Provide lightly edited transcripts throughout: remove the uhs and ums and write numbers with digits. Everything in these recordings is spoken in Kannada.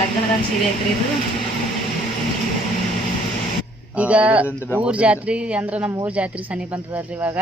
ಲಗ್ನದ ಸೀರೆ ಐತ್ರಿ ಇದು. ಈಗ ಊರ್ ಜಾತ್ರಿ ಅಂದ್ರ ನಮ್ಮ ಊರ್ ಜಾತ್ರಿ ಸನಿ ಬಂದದಲ್ರಿ. ಇವಾಗ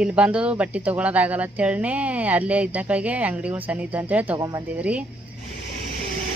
ಇಲ್ಲಿ ಬಂದು ಬಟ್ಟೆ ತಗೊಳೋದಾಗಲ್ಲ ಅಂತೇಳಿ ಅಲ್ಲೇ ಇದ್ದಗಳಿಗೆ ಅಂಗಡಿಗಳು ಸನಿ ಇದ್ದು ಅಂತೇಳಿ ತಗೊಂಡ್ಬಂದಿವ್ರಿ.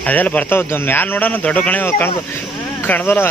ಅದೆಲ್ಲ ಬರ್ತಾವ ಮ್ಯಾಲ ನೋಡೋಣ. ದೊಡ್ಡ ಕಣದಲ್ಲ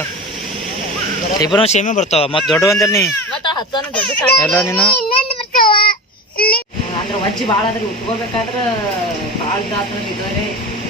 ಇಬ್ಬರು ಸೇಮೆ ಬರ್ತಾವ. ಮತ್ ದೊಡ್ಡ ಒಂದಲ್ಲಿ ನೀ ಎಲ್ಲ ನೀನು ಅಂದ್ರ ವಜ್ಜಿ ಭಾಳ ಅದ್ರಿ. ಉಟ್ಕೋಬೇಕಾದ್ರ ಭಾಳ ಇದಾದ್ರಿ. ಇದ್ರಿ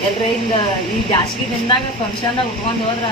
ಎಲ್ರ ಹಿಂಗ ಈ ಬ್ಯಾಸ್ಗಿ ದಿನದಾಗ ಫಂಕ್ಷನ್ದಾಗ ಉಟ್ಕೊಂಡ್ ಹೋದ್ರ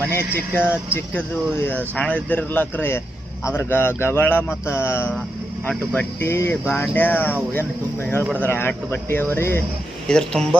ಮನೆ ಚಿಕ್ಕದು ಸಣ್ಣ ಇದ್ದಿರ್ಲಾಕ್ರಿ ಅದ್ರ ಗಬಾಳ ಮತ್ತ ಅಟ್ಟು ಬಟ್ಟಿ ಬಾಂಡ್ಯ ಏನು ತುಂಬ ಹೇಳ್ಬಿಡ್ದಾರ. ಅಟ್ಟು ಬಟ್ಟಿ ಅವರಿ ಇದ್ರ ತುಂಬ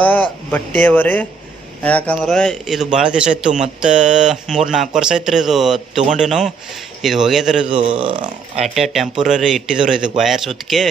ಬಟ್ಟೆ ಅವರಿ. ಯಾಕಂದ್ರೆ ಇದು ಭಾಳ ದಿವಸ ಇತ್ತು. ಮತ್ತು 3-4 ವರ್ಷ ಆಯ್ತು ರೀ ಇದು ತೊಗೊಂಡಿವಿ ನಾವು. ಇದು ಹೋಗ್ಯದ್ರಿ. ಇದು ಅಟ್ಟೆ ಟೆಂಪರರಿ ಇಟ್ಟಿದ್ರು ಇದಕ್ಕೆ ವಯರ್ ಸುತ್ತಿಗೆ.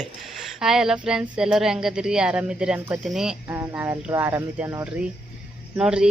ಹಾಯ್ ಎಲ್ಲ ಫ್ರೆಂಡ್ಸ್, ಎಲ್ಲರೂ ಹೆಂಗದಿರಿ? ಆರಾಮಿದ್ದೀರಿ ಅನ್ಕೋತೀನಿ. ನಾವೆಲ್ಲರೂ ಆರಾಮಿದ್ದೇವೆ ನೋಡ್ರಿ.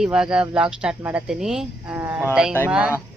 ಇವಾಗ ವ್ಲಾಗ್ ಸ್ಟಾರ್ಟ್ ಮಾಡತ್ತೀನಿ. ಟೈಮ್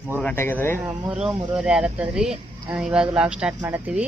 3 ಗಂಟೆಗೆ 3:30 ಆಗತ್ತದ್ರಿ. ಇವಾಗ ವ್ಲಾಗ್ ಸ್ಟಾರ್ಟ್ ಮಾಡತ್ತೀವಿ.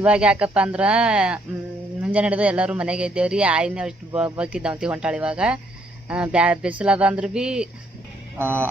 ಇವಾಗ ಯಾಕಪ್ಪ ಅಂದ್ರೆ ಮುಂಜಾನೆ ಹಿಡಿದು ಎಲ್ಲರೂ ಮನೆಗೆ ಇದ್ದೇವ್ರಿ. ಆಯಿನ ಬಕ್ಕಿದ್ದಾವಂತಿ ಹೊಂಟಾಳ. ಇವಾಗ ಬಿಸಿಲದ ಅಂದ್ರೆ ಭೀ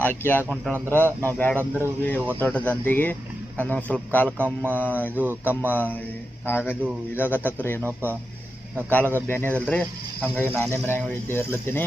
ಅಕ್ಕಿ ಯಾಕೆ ಹೊಂಟಾಳಂದ್ರೆ ನಾವು ಬ್ಯಾಡ ಅಂದ್ರೆ ಭೀ ಒತ್ತಡ ದಂದಿಗೆ ಅದೊಂದು ಸ್ವಲ್ಪ ಕಾಲು ಕಮ್ಮ ಆಗದು ಇದಾಗತ್ತಕ್ರಿ. ಏನೋಪ್ಪ ಕಾಲಾಗ ಬೇನೆ ಅದಲ್ರಿ. ಹಂಗಾಗಿ ನಾನೇ ಮನ್ಯಾಗ ಇರ್ಲತ್ತೀನಿ.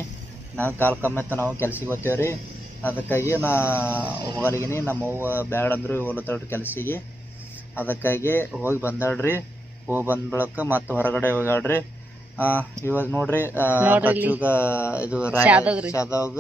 ನಾನು ಕಾಲು ಕಮ್ಮಿ ಆಯ್ತು. ನಾವು ಕೆಲ್ಸಿಗೆ ಹೋಗ್ತೇವ್ರಿ. ಅದಕ್ಕಾಗಿ ನಾ ಹೋಗಲಿಗಿನಿ. ನಮ್ಮ ಅವ್ವ ಬ್ಯಾಡ ಅಂದ್ರು ಹೋಲತ್ತಳ್ರಿ ಕೆಲ್ಸಿಗೆ. ಅದಕ್ಕಾಗಿ ಹೋಗಿ ಬಂದಾಳ್ರಿ. ಹೋಗಿ ಬಂದ ಬಳಿಕ ಮತ್ತೆ ಹೊರಗಡೆ ಹೋಗ್ಯಾಳ್ರಿ. ಇವಾಗ ನೋಡ್ರಿ ಇದು ಶಾದಾಗ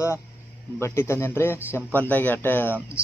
ಬಟ್ಟಿ ತಂದೇನ್ರಿ. ಸಿಂಪಲ್ದಾಗಿ ಅಟ್ಟೆ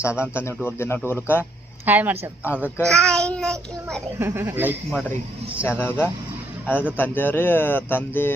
ಸಾಧಾರಣ ತಂದೆ ದಿನ ಉಟ್ಕೊಳಕ. ಅದಕ್ಕೆ ಲೈಕ್ ಮಾಡ್ರಿ ಶಾದಾಗ. ಅದಕ್ಕೆ ತಂದೇವ್ರಿ. ತಂದೆ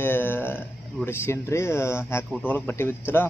ಉಡಿಸೀನ್ರಿ. ಯಾಕೆ ಉಟ್ಕೊಳಕ್ ಬಟ್ಟೆ ಬಿತ್ತಿಲ್ಲ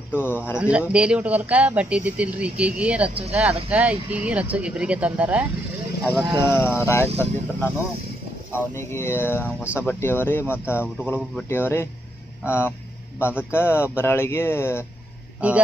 ಒಟ್ಟು ಹರಿದ ಡೈಲಿ ಉಟ್ಕೊಳಕ ಬಟ್ಟೆ ಇದ್ದಿತ್ತಿಲ್ರಿ. ಈಕಿಗೆ ರಚ್ಚುಗ ಅದಕ್ಕೆ ಈಕಿಗೆ ರಚ್ಚುಗ ಇಬ್ಬರಿಗೆ ತಂದಾರ. ಅದಕ್ಕೆ ರಾಯಕ್ ತಂದಿನ್ರಿ ನಾನು. ಅವನಿಗೆ ಹೊಸ ಬಟ್ಟೆ ಅವರಿ ಮತ್ತು ಉಟ್ಕೊಳಕ್ ಬಟ್ಟೆ ಅವರಿ. ಅದಕ್ಕೆ ಬರಾಳಿಗೆ ಈಗ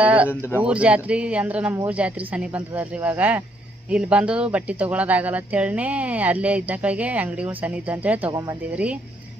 ಊರ್ ಜಾತ್ರಿ ಅಂದ್ರ ನಮ್ಮ ಊರ್ ಜಾತ್ರಿ ಸನಿ ಬಂದದಲ್ರಿ. ಇವಾಗ ಇಲ್ಲಿ ಬಂದು ಬಟ್ಟೆ ತಗೊಳೋದಾಗಲ್ಲ ಅಂತೇಳಿ ಅಲ್ಲೇ ಇದ್ದಗಳಿಗೆ ಅಂಗಡಿಗಳು ಸನಿ ಇದ್ದು ಅಂತೇಳಿ ತಗೊಂಡ್ಬಂದಿವ್ರಿ.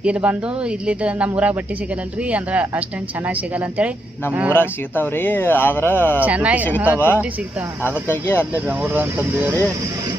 ಇಲ್ಲಿ ಬಂದು ಇಲ್ಲಿದ ನಮ್ಮ ಊರಾಗ ಬಟ್ಟೆ ಸಿಗಲ್ಲಲ್ರಿ. ಅಂದ್ರ ಅಷ್ಟೇನ್ ಚೆನ್ನಾಗಿ ಸಿಗಲ್ಲ ಅಂತೇಳಿ. ನಮ್ಮ ಊರಾಗ ಸಿಗ್ತಾವ್ರಿ, ಆದ್ರ ಚೆನ್ನಾಗಿ ಸಿಗ್ತಾವ. ಸಿಗ್ತಾವ. ಅದಕ್ಕಾಗಿ ಅಲ್ಲೇ ಬೆಂಗಳೂರು ಅಂತಂದಿವ್ರಿ.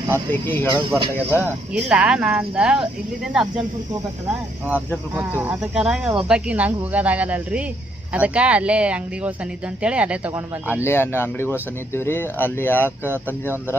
ಮತ್ತೆ ಈಗ ಹೇಳಕ್ ಬರ್ಲಾಗ್ಯದ. ಇಲ್ಲ ನಾಂದ ಇಲ್ಲಿದಿಂದ ಅಫ್ಜಲ್ಪುರ್ಗೆ ಹೋಗ್ಬೇಕಲ್ಲ. ಅಫ್ಜಲ್ಪುರ್ಗೆ ಹೋಗ್ತೀವಿ. ಅದಕ್ಕಾರ ಒಬ್ಬಾಕಿ ನಂಗೆ ಹೋಗೋದಾಗಲ್ಲಲ್ರಿ. ಅದಕ್ಕ ಅಲ್ಲೇ ಅಂಗಡಿಗಳು ಸನಿದ್ದು ಅಂತೇಳಿ ಅಲ್ಲೇ ತಗೊಂಡ್ ಬಂದ್ವಿ. ಅಲ್ಲೇ ಅಂಗಡಿಗಳು ಸನಿದ್ದೀವ್ರಿ. ಅಲ್ಲಿ ಯಾಕೆ ತಂದಿದ್ದೇವೆ ಅಂದ್ರ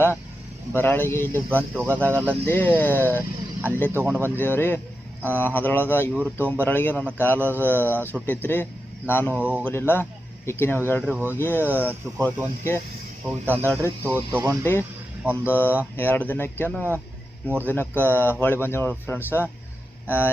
ಬರಾಳಿಗೆ ಇಲ್ಲಿ ಬಂದು ಹೋಗೋದಾಗಲ್ಲಂದು ಅಲ್ಲೇ ತೊಗೊಂಡು ಬಂದಿದ್ದೇವ್ರಿ. ಅದ್ರೊಳಗೆ ಇವ್ರು ತೊಗೊಂಬರಳಿಗೆ ನನ್ನ ಕಾಲು ಸುಟ್ಟಿತ್ರಿ. ನಾನು ಹೋಗಲಿಲ್ಲ. ಇಕ್ಕಿನೇ ಹೋಗ್ಯಾಳ್ರಿ. ಹೋಗಿ ಚುಕ್ಕೋಳ ತೊಗೊಂಡ್ಕೆ ಹೋಗಿ ತಂದಾಳ್ರಿ. ತೊಗೊಂಡು ಒಂದು 2 ದಿನಕ್ಕೇನು 3 ದಿನಕ್ಕೆ ಹೊಳಿ ಬಂದೇವು ಫ್ರೆಂಡ್ಸ.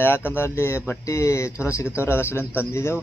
ಯಾಕಂದ್ರೆ ಅಲ್ಲಿ ಬಟ್ಟೆ ಚಲೋ ಸಿಗ್ತಾವ್ರಿ. ಅದ್ರ ಸಲಿಂದ ತಂದಿದ್ದೆವು.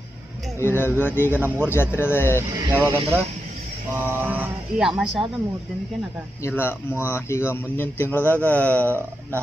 ಈಗ ನಮ್ಮ ಊರ ಜಾತ್ರೆ ಅದ ಯಾವಾಗಂದ್ರೆ ಈ ಅಮಾವಾಸ್ಯಾದ 3 ದಿನಕ್ಕೇನದ ಇಲ್ಲ. ಈಗ ಮುಂದಿನ ತಿಂಗಳದಾಗ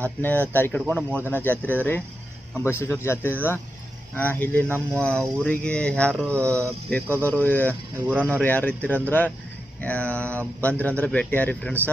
10ನೇ ತಾರೀಕು ಹಿಡ್ಕೊಂಡು 3 ದಿನ ಜಾತ್ರೆ ಅದ ರೀ. ಬಸವೇಶ್ವರ ಜಾತ್ರೆ ಅದ. ಇಲ್ಲಿ ನಮ್ಮ ಊರಿಗೆ ಯಾರು ಬೇಕಾದವರು ಊರನ್ನವ್ರು ಯಾರು ಇರ್ತೀರಂದ್ರೆ ಬಂದ್ರಂದ್ರೆ ಭೇಟಿಯಾರಿ ಫ್ರೆಂಡ್ಸ.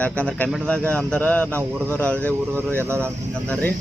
ಯಾಕಂದ್ರೆ ಕಮೆಂಟ್ದಾಗ ಅಂದಾರ ನಾವು ಊರದವ್ರು ಅದೇ ಊರದವರು ಎಲ್ಲರೂ ಹಿಂಗೆ ಅಂದಾರ್ರಿ.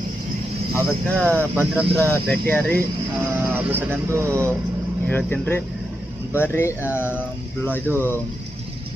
ಅದಕ್ಕೆ ಬಂದ್ರಂದ್ರೆ ಭೇಟಿಯಾರಿ. ಅದ್ರ ಸಲಿಂದು ಹೇಳ್ತೀನಿ ರೀ. ಬರ್ರಿ ಇದು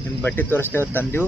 ನಿಮ್ಮ ಬಟ್ಟೆ ತೋರಿಸ್ತೇವೆ ತಂದೀವಿ.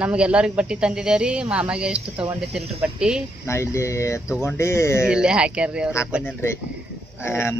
ನಮ್ಗೆಲ್ಲರಿಗೆ ಬಟ್ಟೆ ತಂದಿದ್ದೇವ್ರಿ. ಮಾಮಗೆ ಎಷ್ಟು ತಗೊಂಡಿತ್ತಿಲ್ರಿ ಬಟ್ಟಿ. ನಾ ಇಲ್ಲಿ ತಗೊಂಡು ಇಲ್ಲೇ ಹಾಕ್ಯಾರ್ರಿ ಅವ್ರು. ಹಾಕೊಂಡೇನ್ರಿ.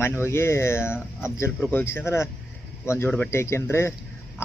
ಮನೆ ಹೋಗಿ ಅಫ್ಜಲ್ಪುರ್ಗೆ ಹೋಗಿಸಿಂದ್ರೆ ಒಂದು ಜೋಡಿ ಬಟ್ಟೆ ಹಾಕೇನ್ರಿ.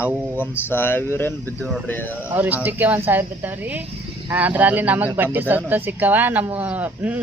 ಅವು 1,000 ಬಿದ್ದು ನೋಡ್ರಿ. ಅವ್ರ ಇಷ್ಟಕ್ಕೆ 1,000 ಬಿದ್ದಾವ್ರಿ. ಅದ್ರಲ್ಲಿ ನಮಗ್ ಬಟ್ಟೆ ಸಸ್ತ ಸಿಕ್ಕವ.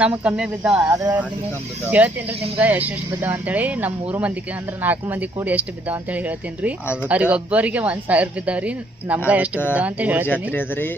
ನಮಗ್ ಕಮ್ಮಿ ಬಿದ್ದಾವ. ಅದ್ರಲ್ಲಿ ಹೇಳ್ತೀನ್ರಿ ನಿಮ್ಗ ಎಷ್ಟೆಷ್ಟು ಬಿದ್ದಾವ ಅಂತೇಳಿ. ನಮ್ 3 ಮಂದಿಗೆ ಅಂದ್ರ 4 ಮಂದಿ ಕೂಡಿ ಎಷ್ಟು ಬಿದ್ದಾವ ಅಂತೇಳಿ ಹೇಳ್ತೀನ್ರಿ. ಅವ್ರಿಗೆ ಒಬ್ಬರಿಗೆ 1,000 ಬಿದ್ದಾವ್ರಿ. ನಮ್ಗ ಎಷ್ಟು ಬಿದ್ದಾವ ಅಂತ ಹೇಳ್ತೀನಿ. ಜಾತ್ರೆ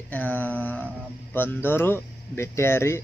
ಬಂದವರು ಭೇಟಿಯಾರಿ.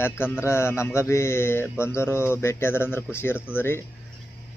ಯಾಕಂದ್ರ ನಮ್ಗ ಬಿ ಬಂದವರು ಭೇಟಿ ಆದ್ರಂದ್ರ ಖುಷಿ ಇರ್ತದ್ರಿ.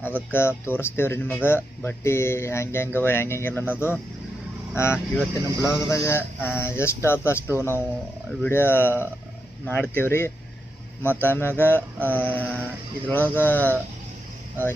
ಅದಕ್ಕೆ ತೋರಿಸ್ತೇವ್ರಿ ನಿಮಗೆ ಬಟ್ಟೆ ಹೆಂಗವ ಹೆಂಗಿಲ್ಲ ಅನ್ನೋದು. ಇವತ್ತಿನ ಬ್ಲಾಗ್ದಾಗ ಎಷ್ಟು ಆದಷ್ಟು ನಾವು ವಿಡಿಯೋ ಮಾಡ್ತೇವ್ರಿ. ಮತ್ತು ಆಮ್ಯಾಗ ಇದ್ರೊಳಗೆ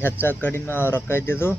ಹೆಚ್ಚಾಗಿ ಕಡಿಮೆ ರೊಕ್ಕ ಇದ್ದಿದ್ದು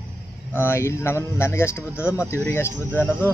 ಇಲ್ಲಿ ನನಗೆ ಎಷ್ಟು ಬಿದ್ದದ ಮತ್ತು ಇವ್ರಿಗೆ ಎಷ್ಟು ಬಿದ್ದದ ಅನ್ನೋದು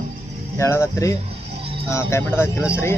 ಹೇಳಕತ್ರಿ. ಕಮೆಂಟ್ದಾಗ ತಿಳಿಸ್ರಿ.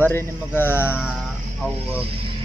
ಬರ್ರಿ ನಿಮಗೆ ಅವು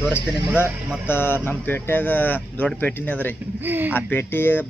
ತೋರಿಸ್ತೀನಿ ನಿಮ್ಗೆ. ಮತ್ತು ನಮ್ಮ ಪೇಟೆಯಾಗ ದೊಡ್ಡ ಪೇಟಿನೇ ಅದ್ರಿ, ಆ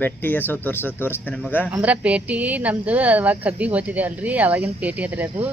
ಬೆಟ್ಟಿ ಎಸೋ ತೋರಿಸ್ತೀನಿ ನಿಮ್ಗೆ. ಅಂದ್ರ ಪೇಟಿ ನಮ್ದು ಅವಾಗ ಕಬ್ಬಿಗೆ ಹೋಗ್ತಿದೆ ಅಲ್ರಿ, ಅವಾಗಿನ ಪೇಟಿ ಅದ್ರಿ ಅದು,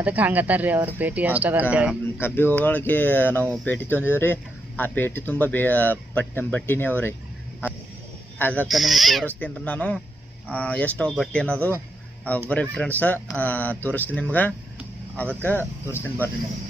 ಅದಕ್ಕೆ ಹಂಗತ್ತಾರ್ರಿ ಅವ್ರ ಪೇಟಿ ಅಷ್ಟದ ಅಂತೇಳಿ. ಕಬ್ಬಿ ಹೋಗೋಳಕ್ಕೆ ನಾವು ಪೇಟಿ ತಂದಿದ್ರಿ, ಆ ಪೇಟಿ ತುಂಬ ಬಟ್ಟಿನೇ ಅವ್ರಿ. ಅದಕ್ಕೆ ನಿಮ್ಗೆ ತೋರಿಸ್ತೀನಿ ರೀ ನಾನು ಎಷ್ಟು ಬಟ್ಟೆ ಅನ್ನೋದು. ಬರ್ರಿ ಫ್ರೆಂಡ್ಸ ತೋರಿಸ್ತೀನಿ ನಿಮ್ಗೆ, ಅದಕ್ಕೆ ತೋರಿಸ್ತೀನಿ ಬರ್ರಿ ನಿಮ್ಗೆ.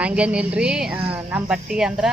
ಹಂಗೇನಿಲ್ರಿ, ನಮ್ಮ ಬಟ್ಟಿ ಅಂದ್ರ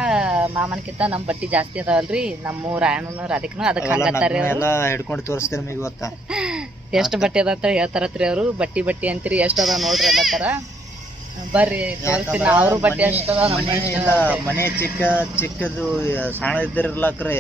ಮಾಮನ್ಕಿಂತ ನಮ್ಮ ಬಟ್ಟಿ ಜಾಸ್ತಿ ಅದಾವಲ್ರಿ, ನಮ್ಮ ರಾಯಣ್ಣನು ರಾಧಿಕನು, ಅದಕ್ಕೆ ಹಂಗತ್ತಾರ್ರಿ ಅವ್ರು. ಎಲ್ಲ ಹಿಡ್ಕೊಂಡು ತೋರಿಸ್ತೀನಿ ನಿಮಗೆ ಇವತ್ತ. ಎಷ್ಟು ಬಟ್ಟೆ ಅದ ಅಂತ ಹೇಳ್ತಾರತ್ರಿ ಅವರು. ಬಟ್ಟಿ ಅಂತೀರಿ, ಎಷ್ಟು ಅದಾವ ನೋಡ್ರಿ ಎಲ್ಲ ತರ. ಬರ್ರಿ ತೋರಿಸ್ತೀನಿ ಅವ್ರ ಬಟ್ಟೆ ಎಷ್ಟು ಅದಾವ. ಮನೆ ಚಿಕ್ಕದು ಸಣ್ಣ ಇದ್ದಿರ್ಲಾಕ್ರಿ,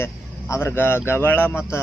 ಅದ್ರ ಗಬಳ ಮತ್ತು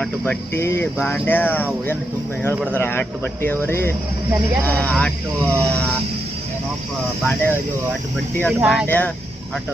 ಅಟ್ಟು ಬಟ್ಟಿ ಬಾಂಡ್ಯ ಏನು ತುಂಬ ಹೇಳ್ಬಿಡ್ದಾರ. ಅಟ್ಟು ಬಟ್ಟಿ ಅವರಿ, ಅಟ್ಟು ಏನಪ್ಪ ಬಾಂಡ್ಯ, ಇದು ಅಟ್ಟು ಬಟ್ಟಿ ಅಟ್ಟು ಬಾಂಡ್ಯ ಅಟ್ಟು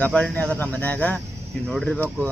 ಗಬಳನೇ ಅದ್ರ ನಮ್ಮ ಮನ್ಯಾಗ. ನೀವು ನೋಡಿರ್ಬೇಕು,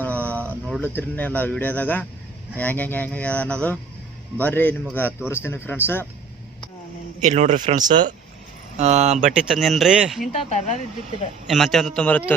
ನೋಡ್ಲತ್ತೀರಿ ನಾವು ವಿಡಿಯೋದಾಗ ಹೆಂಗೆ ಅನ್ನೋದು. ಬರ್ರಿ ನಿಮ್ಗೆ ತೋರಿಸ್ತೀನಿ ಫ್ರೆಂಡ್ಸ್. ಇಲ್ಲಿ ನೋಡ್ರಿ ಫ್ರೆಂಡ್ಸ್, ಬಟ್ಟೆ ತಂದೇನ್ರಿ. ಮತ್ತೆ ಒಂದು ತೊಂಬರತ್ತು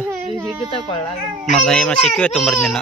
ಮತ್ತೆ ಸಿಕ್ಕಿವೆ ತೊಂಬರ್ದಿನ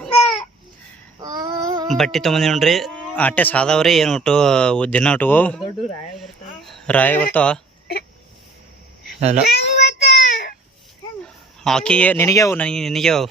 ಬಟ್ಟೆ ತೊಗೊಂಡಿ ನೋಡ್ರಿ. ಆಟೆ ಸಾದವ್ರಿ, ಏನು ದಿನ ಉಟ್ಕೋ ರಾಯ ಬರ್ತಾವ ಅಲ್ಲ ಆಕಿಗೆ ನಿನಗೆ ಅವು ನಿನಗೆ ಅವು.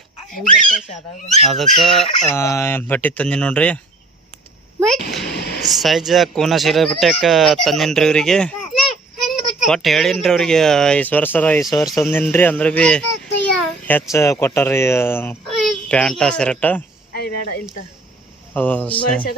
ಅದಕ್ಕೆ ಬಟ್ಟೆ ತಂದಿ ನೋಡ್ರಿ. ಸೈಜ್ ಕೂನ ಸೀರೆ ಬಿಟ್ಟಕ್ಕೆ ತಂದಿನ್ರಿ ಇವ್ರಿಗೆ. ಒಟ್ಟು ಹೇಳಿನ್ರಿ ಅವ್ರಿಗೆ 5 ವರ್ಷ ತಂದಿನ್ರಿ. ಅಂದ್ರೆ ಭೀ ಹೆಚ್ಚು ಕೊಟ್ಟಾರ್ರಿ ಪ್ಯಾಂಟ ಶರ್ಟ,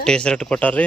ಟೀ ಶರ್ಟ್ ಕೊಟ್ಟಾರ್ರಿ.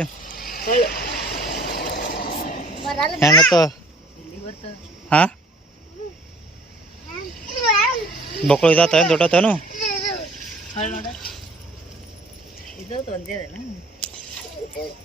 ಹೆಂಗತ್ತ ಹಾ ಬಕ್ಕಳು ಇದಾತ ದೊಡ್ಡತೇನು?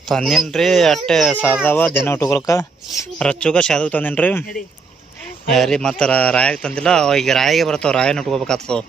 ತಂದಿನ್ರಿ. ಅಟ್ಟೆ ಸಾದಾವ ದಿನ ಉಟ್ಕೊಳಕ. ರಚ್ಚುಗ ಶಾದು ತಂದಿನ್ರಿ. ಯಾರಿ ಮತ್ತು ರಾಯಾಗ ತಂದಿಲ್ಲ. ಈಗ ರಾಯಿಗೆ ಬರ್ತಾವ, ರಾಯನ ಉಟ್ಕೋಬೇಕಾಗ್ತವ.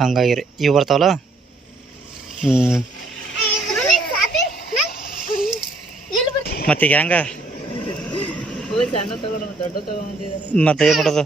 ಹಂಗಾಗಿರಿ ಇವು ಬರ್ತಾವಲ್ಲ. ಮತ್ತೀಗ ಹೆಂಗ ಮತ್ತೆ ಏನು ಮಾಡೋದು?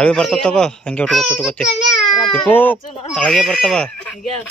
ಅವೇ ಬರ್ತಾವ ತಗೋ, ಹಂಗೆ ಉಟ್ಕೋತಿ. ಇಪ್ಪು ತಳಗೆ ಬರ್ತಾವ,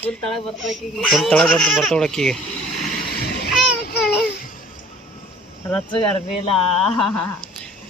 ಫುಲ್ ತಳಗ ಬರ್ತಾವ ಅಕ್ಕಿಗೆ.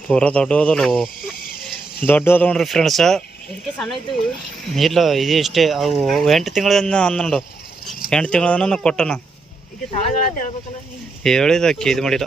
ಪೂರ ದೊಡ್ಡ ನೋಡ್ರಿ ಫ್ರೆಂಡ್ಸ. ಇಲ್ಲ ಇದು ಇಷ್ಟೇ. ಅವು 8 ತಿಂಗಳನ್ನ ಅಂದ ನೋಡು, 8 ತಿಂಗಳನ್ನ ಕೊಟ್ಟನ ಹೇಳಿದ ಅಕ್ಕಿ ಇದು ಮಾಡಿಲ್ಲ.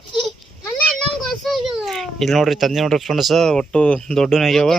ಇಲ್ಲಿ ನೋಡ್ರಿ ತಂದೆ ನೋಡ್ರಿ ಫ್ರೆಂಡ್ಸ, ಒಟ್ಟು ದೊಡ್ಡನಾಗ್ಯಾವ.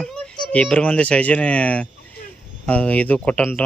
2 ಮಂದಿ ಸೈಜನೇ ಇದು ಕೊಟ್ಟನ್ರ.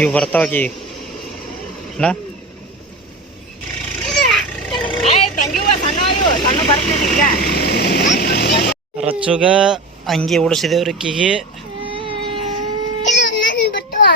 ಇವು ಬರ್ತಾವಕಿ ಅಲ್ಲ. ರಚ್ಚುಗ ಅಂಗಿ ಉಡಿಸಿದೇವ್ರಿ ಅಕ್ಕಿಗೆ.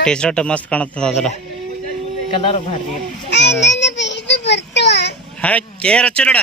ಟೀ ಶರ್ಟ್ ಮಸ್ತ್ ಕಾಣತ್ತದ ಅದಲ್ಲ, ಕಲರ್ ಭಾರಿ. ಹೇ ರಚ್ಚು ನೋಡ,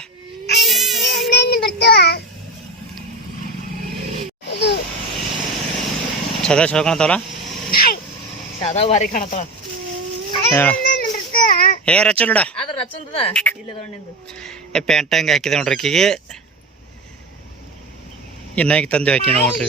ಸದಾ ಚಲೋ ಕಾಣತ್ತವಲ್ಲ, ಸದಾ ಭಾರಿ ಕಾಣತ್ತವ. ಏ ರಚ್ಚು ನೋಡ, ಪ್ಯಾಂಟ್ ಹಂಗೆ ಹಾಕಿದೆ ನೋಡ್ರಿ ಅಕ್ಕಿಗೆ. ಇನ್ನಾಗಿ ತಂದೆ ಹಾಕಿ ನೋಡ್ರಿ.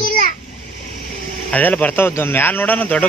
ಅದೆಲ್ಲ ಬರ್ತಾವ ಮ್ಯಾಲ ನೋಡೋಣ. ದೊಡ್ಡ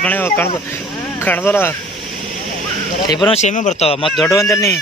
ಕಾಣದಲ್ಲ. ಇಬ್ಬರು ಸೇಮೆ ಬರ್ತಾವ. ಮತ್ತು ದೊಡ್ಡ ಒಂದಲ್ಲಿ ನೀ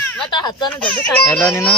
ಎಲ್ಲ ನೀನು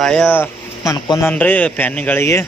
ರಾಯ ಅನ್ಕೊಂಡನ್ರಿ ಪ್ಯಾನಿಗಳಿಗೆ.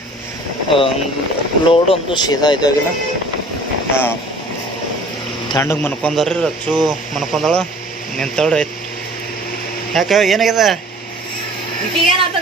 ಲೋಡ್ ಒಂದು ಸೀದಾ ಇದಾಗಿಲ್ಲ. ಹಾಂ ತಣ್ಣಗೆ ಮನ್ಕೊಂಡ್ರಿ. ರಚ್ಚು ಮನ್ಕೊಂಡಳ ನಿಂತಳ್ರಿ. ಆಯ್ತು ಯಾಕೆ ಏನಾಗಿದೆ?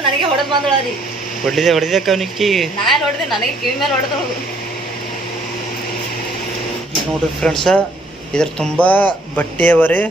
ನನಗೆ ಹೊಡೆದ್ ಬಂದಳ ರೀ. ಹೊಡಿದೆ ಕವನಿಕ್ಕಿ ನನಗೆ ಕಿವಿ ಮೇಲೆ ಹೊಡೆದಳು ನೋಡ್ರಿ ಫ್ರೆಂಡ್ಸ. ಇದ್ರ ತುಂಬ ಬಟ್ಟೆ ಅವರಿ.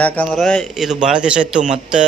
ಯಾಕಂದ್ರೆ ಇದು ಭಾಳ ದಿವಸ ಆಯ್ತು, ಮತ್ತು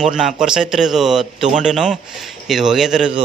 3-4 ವರ್ಷ ಆಯ್ತು ರೀ ಇದು ತೊಗೊಂಡು ನಾವು. ಇದು ಹೋಗ್ಯದ್ರಿ, ಇದು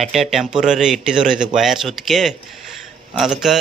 ಅಟ್ಟೆ ಟೆಂಪರರಿ ಇಟ್ಟಿದ್ದೇವ್ರಿ ಇದಕ್ಕೆ ವಯರ್ ಸುತ್ತಿಗೆ. ಅದಕ್ಕೆ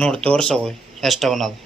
ನೋಡಿ ತೋರ್ಸವು ಎಷ್ಟವನದು.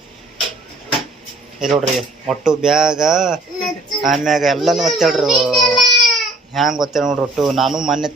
ಇಲ್ಲಿ ನೋಡ್ರಿ ಒಟ್ಟು ಬ್ಯಾಗ ಆಮ್ಯಾಗ ಎಲ್ಲನೂ ಒತ್ತೇಳ್ರಿ. ಹ್ಯಾಂಗೆ ಗೊತ್ತೇಳಿ ನೋಡ್ರಿ. ಒಟ್ಟು ನಾನು ಮೊನ್ನೆ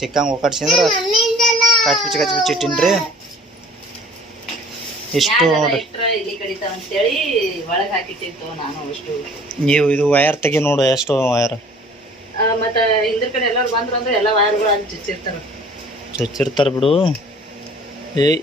ಸಿಕ್ಕಂಗೆ ಒಕ್ಕಡ್ಸಿಂದ್ರೆ ಕಚ್ಬಿಚ್ಚಿ ಇಟ್ಟಿನ್ರಿ. ಇಷ್ಟು ನೋಡ್ರಿ. ನೀವು ಇದು ವಯರ್ ತೆಗಿ ನೋಡು ಎಷ್ಟು ವಯರ್. ಮತ್ತ ಹಿಂದ್ರ ಕಡೆ ಎಲ್ಲರೂ ಬಂದ್ರು ಅಂದ್ರೆ ಎಲ್ಲ ವೈರ್ಗಳು ಅಲ್ಲಿ ಚುಚ್ಚಿರ್ತಾರ. ಚುಚ್ಚಿರ್ತಾರ ಬಿಡು. ಏಯ್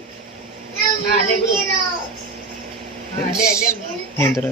ಅಲ್ಲೇ ಬಿಡು. ಅಲ್ಲೇ ನಿಂದ್ರ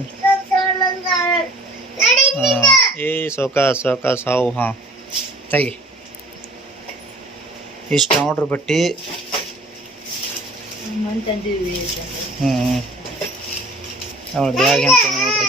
ಏ ಸೌಕಾಸ್ ಹಾವು. ಹಾಂ ತೆಗಿ. ಇಷ್ಟು ನೋಡ್ರಿ ಬಟ್ಟಿ. ತಂದಿವಿ. ಅವ್ರ ಬ್ಯಾಗ್ ಅಂತ ನೋಡ್ರಿ,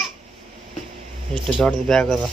ಎಷ್ಟು ದೊಡ್ಡದು ಬ್ಯಾಗ್ ಅದ.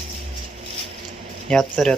ಎತ್ತರ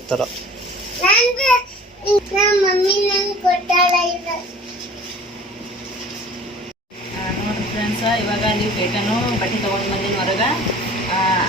ನೋಡ್ರಿ ಫ್ರೆಂಡ್ಸ್, ಇವಾಗ ಅಲ್ಲಿ ಬೇಕನು ಬಟ್ಟೆ ತೊಗೊಂಡು ಬಂದಿನಿ ಹೊರಗೆ.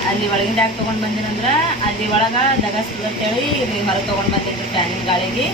ಅಲ್ಲಿ ಒಳಗಿಂದ ಯಾಕೆ ತೊಗೊಂಡು ಬಂದಿನಂದ್ರೆ ಅಲ್ಲಿ ಒಳಗೆ ದಗಸ್ತೇಳಿ ಇಲ್ಲಿ ಹೊರಗೆ ತೊಗೊಂಡು ಬಂದಿನಿ ಫ್ಯಾನಿನ ಗಾಳಿಗೆ.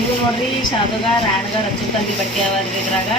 ಇವು ನೋಡ್ರಿ ಶಾದುಗ ರಾಣಗ ರಚ್ಚು ತಂದಿ ಬಟ್ಟೆ ಅವಲ್ರಿ ಇದ್ರಾಗ.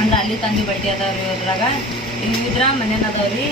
ಅಂದ್ರೆ ಅಲ್ಲಿ ತಂದಿ ಬಟ್ಟೆ ಅದಾವ್ರಿ ಇದ್ರಾಗ. ಇದ್ರ ಮನೇನ ಅದಾವ್ರಿ.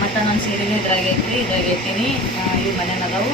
ಮತ್ತು ನನ್ನ ಸೀರೆನೂ ಇದ್ರಾಗ ಐತ್ರಿ, ಇದ್ರಾಗ ಐತೀನಿ. ಇವು ಮನೇನ ಅದಾವು.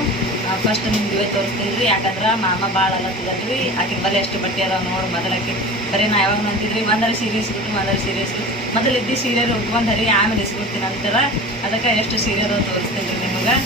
ಫಸ್ಟ್ ನಿಮ್ಗೆ ಇವೇ ತೋರಿಸ್ತೀನಿ ರೀ, ಯಾಕಂದ್ರೆ ಮಾಮ ಭಾಳ ಅಲ್ಲತ್ತಿದ್ರಿ. ಆಕಿನ ಬಲೆ ಎಷ್ಟು ಬಟ್ಟೆ ಅದಾವ ನೋಡಿ. ಮೊದಲಾಕಿ ಬರೀ ನಾ ಯಾವಾಗ ನಂತಿದ್ರಿ ಒಂದರ ಸೀರೆ ಇಸ್ಬಿಟ್ಟು ಒಂದರ ಸೀರೆ ಇಸ್ಬಿಟ್ಟು ಮೊದಲು ಇದ್ದು ಸೀರೆ ಉಟ್ಕೊಂಡರಿ ಆಮೇಲೆ ಇಸ್ಬಿಡ್ತೀನಿ ಅಂತಾರ. ಅದಕ್ಕೆ ಎಷ್ಟು ಸೀರೆ ಅದಾವ ತೋರಿಸ್ತೀನಿ ರೀ ನಿಮಗೆ.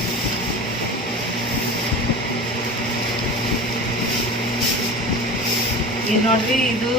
ಇದು ನೋಡ್ರಿ, ಇದು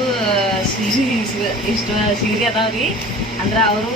ಸೀರೆ ಇಷ್ಟು ಸೀರೆ ಅದಾವ್ರಿ. ಅಂದ್ರೆ ಅವರು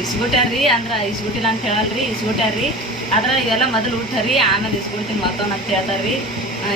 ಇಸ್ಬಿಟ್ಟಾರ್ರಿ, ಅಂದ್ರೆ ಇಸ್ಬಿಟ್ಟಿಲ್ಲ ಅಂತ ಹೇಳಲ್ರಿ, ಇಸ್ಬಿಟ್ಟಾರ್ರಿ. ಆದ್ರೆ ಇವೆಲ್ಲ ಮೊದಲು ಉಟ್ಟಾರಿ, ಆಮೇಲೆ ಇಸ್ಬಿಡ್ತೀನಿ ಮತ್ತೊಂದು ಅಂತ ಹೇಳ್ತಾರ್ರಿ.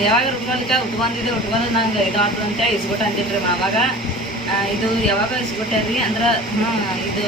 ಯಾವಾಗ ಉಟ್ಕೊಳ್ಕ ಉಟ್ಕೊಂಡಿದ್ದೆ ನಂಗೆ ಇದು ಆಗ್ತದೆ ಅಂತೇಳಿ ಇಸ್ಬಿಟ್ಟು ಅಂತಿಲ್ರಿ ಮಾವಾಗ. ಇದು ಯಾವಾಗ ಇಸ್ಬಿಟ್ಟಾರ್ರಿ ಅಂದ್ರೆ ಇದು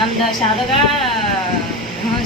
ನಮ್ದು ಶಾದಾಗ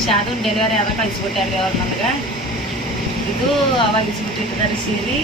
ಶಾದನ್ ಡೆಲಿವರಿ ಆದಾಗ ಇಸ್ಬಿಟ್ಟಾರ್ರಿ ಅವ್ರು ನನಗೆ. ಇದು ಅವಾಗ ಇಸ್ಬಿಟ್ಟಿದ್ದಾರೆ ಸೀರೆ.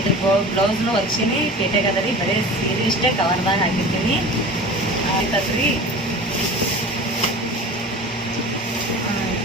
ಇದ್ರ ಬ್ಲೌಸ್ನು ಹೊಲ್ಸೀನಿ, ಪೇಟೆಗೆ ಅದ ರೀ. ಬರೀ ಸೀರೆ ಇಷ್ಟೇ ಕವರ್ದಾಗ ಹಾಕಿರ್ತೀನಿ ಆಯ್ತದ್ರಿ.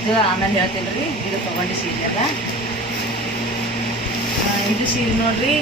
ಇದು ಆಮೇಲೆ ಹೇಳ್ತೀನಿ ರೀ. ಇದು ತೊಗೊಂಡು ಸೀರೆ ಅದ. ಇದು ಸೀರೆ ನೋಡ್ರಿ,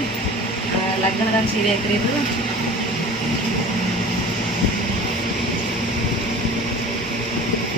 ಲಗ್ನದ ಸೀರೆ ಐತ್ರಿ. ಇದು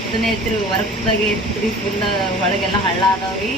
ಇದನ್ನೇ ಐತ್ರಿ, ವರ್ಕ್ದಾಗ ಐತ್ರಿ. ಫುಲ್ ಒಳಗೆಲ್ಲ ಹಳ್ಳ ಅದಾವ್ರಿ.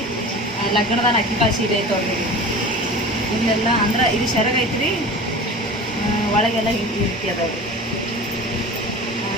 ಲಗ್ನದಾಗ ಅಕ್ಕಿಕಾಳು ಸೀರೆ ಐತೆ ನೋಡ್ರಿ. ಇಲ್ಲೆಲ್ಲ ಅಂದ್ರೆ ಇದು ಸೆರಗ ಐತ್ರಿ, ಒಳಗೆಲ್ಲ ಹಿಂಟಿ ಅದಾವ್ರಿ.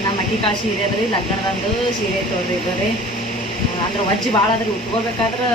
ನಮ್ಮ ಅಕ್ಕಿಕಾಳು ಸೀರೆ ಅದ್ರಿ, ಲಗ್ನದಂದು ಸೀರೆ ಐತೆ ನೋಡ್ರಿ. ಇದು ರೀ ಅಂದ್ರೆ ವಜ್ಜಿ ಭಾಳ ಅದ್ರಿ. ಉಟ್ಕೋಬೇಕಾದ್ರೆ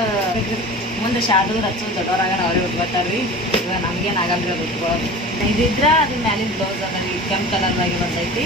ಮುಂದೆ ಶಾದು ರಚ್ಚು ದೊಡ್ಡವರಾಗ ಅವ್ರೇ ಉಟ್ಕೋತಾರ್ರಿ. ಇವಾಗ ನಮ್ಗೇನು ಆಗಲ್ರಿ ಅದು ಉಟ್ಕೊಳ್ಳೋದು. ಇದಿದ್ರೆ ಅದ್ರ ಮ್ಯಾಲಿನ ಬ್ಲೌಸ್ ಅದ ರೀ, ಕೆಂಪು ಕಲರ್ದಾಗಿ ಬಂದೈತಿ.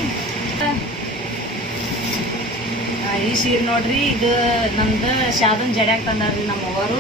ಈ ಸೀರೆ ನೋಡ್ರಿ, ಇದು ನಮ್ದು ಶಾದನ್ ಜಡ್ಯಾಗ ತಂದಾರ್ರಿ ನಮ್ಮ ಅವ್ವರು.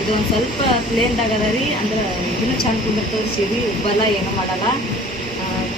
ಇದು ಒಂದು ಸ್ವಲ್ಪ ಪ್ಲೇನ್ದಾಗ ಅದ ರೀ. ಅಂದ್ರೆ ಇದನ್ನು ಚಂದ ಕುಂದಿರ್ತದೆ ಸೀರೆ, ಉಬ್ಬಲ್ಲ ಏನೂ ಮಾಡಲ್ಲ,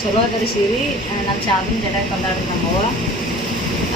ಚಲೋ ಅದ ರೀ ಸೀರೆ. ನಮ್ಮ ಶಾದನ್ ಜಡ್ಯಾಗ ತಂದಾಡ್ರಿ ನಮ್ಮವ್ವ.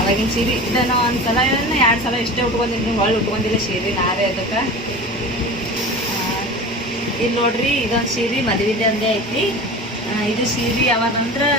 ಅವಾಗಿನ ಸೀರೆ ಇದನ್ನು ಒಂದು ಸಲ 2 ಸಲ ಇಷ್ಟೇ ಉಟ್ಕೊಂಡಿದ್ರಿ, ಹೊಳ್ಳಿ ಉಟ್ಕೊಂಡಿಲ್ಲ ಸೀರೆ ನಾವೇ. ಅದಕ್ಕೆ ಇಲ್ಲಿ ನೋಡ್ರಿ, ಇದೊಂದು ಸೀರೆ ಮದುವೆದೆ ಅಂದೇ ಐತಿ. ಇದು ಸೀರೆ ಯಾವಾಗಂದ್ರೆ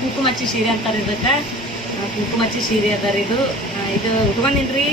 ಕುಂಕುಮಚ್ಚಿ ಸೀರೆ ಅಂತಾರೆ. ಇದಕ್ಕೆ ಕುಂಕುಮಚ್ಚಿ ಸೀರೆ ಅದ ರೀ. ಇದು ಉಟ್ಕೊಂಡಿನ್ರಿ,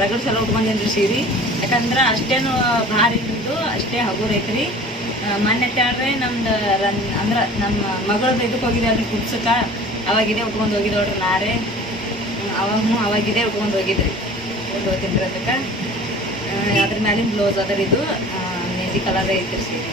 ರಗಡ್ ಸಲ ಉಟ್ಕೊಂಡಿನ್ರಿ ಸೀರೆ. ಯಾಕಂದ್ರೆ ಅಷ್ಟೇನು ಭಾರಿ ಇದ್ದು ಅಷ್ಟೇ ಹಗುರ ಐತ್ರಿ. ಮೊನ್ನೆ ಹೇಳ್ರಿ ನಮ್ದು ಅಂದ್ರೆ ನಮ್ಮ ಮಗಳದ್ದು ಇದಕ್ಕೆ ಹೋಗಿದೆ ಅಲ್ರಿ ಕುಡ್ಸಕ್ಕೆ. ಅವಾಗಿದೆ ಉಟ್ಕೊಂಡು ಹೋಗಿದ್ದು ನೋಡ್ರಿ ನಾರೇ. ಅವಾಗಿದೆ ಉಟ್ಕೊಂಡು ಹೋಗಿದ್ರಿ, ಉಟ್ಕೊಂಡು ಹೋಗ್ತೀನಿ ರೀ. ಅದಕ್ಕೆ ಅದ್ರ ಮ್ಯಾಲಿನ ಬ್ಲೌಸ್ ಅದ ರೀ. ಇದು ಮೆಹಂದಿ ಕಲರ್ ಐತ್ರಿ ಸೀರೆ.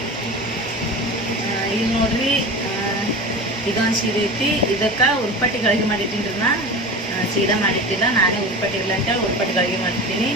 ಈಗ ನೋಡ್ರಿ, ಇದೊಂದು ಸೀರೆ ಐತಿ. ಇದಕ್ಕೆ ಉರ್ಪಟ್ಟಿ ಗಳಿಗೆ ಮಾಡಿರ್ತೀನಿ ರೀ. ನಾ ಸೀದಾ ಮಾಡಿರ್ತಿಲ್ಲ, ನಾನೇ ಉರ್ಪಟ್ಟಿ ಇಲ್ಲ ಅಂತೇಳಿ ಉರ್ಪಟ್ಟಿ ಗಳಿಗೆ ಮಾಡಿರ್ತೀನಿ.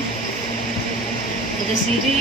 ಇದು ಸೀರೆ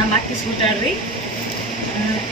ನಮ್ಮ ಅಕ್ಕಿ ಸ್ಬಿಟ್ಟಾಳ್ರಿ.